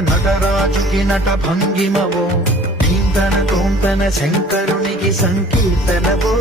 నటరాజుకి నట భంగిమవో ధీంతన తోంతన శంకరునికి సంకీర్తనవో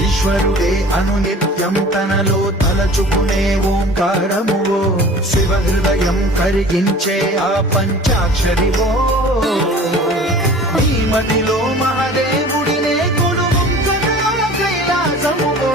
ఈశ్వరుడే అనునిత్యం తనలో తలచుకునే ఓంకారమువో శివ హృదయం కరిగించే ఆ పంచాక్షరివో మదిలో మహాదేవుడినే కొలువుంచగా కైలాసమువో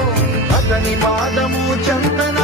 అతని పాదము చందన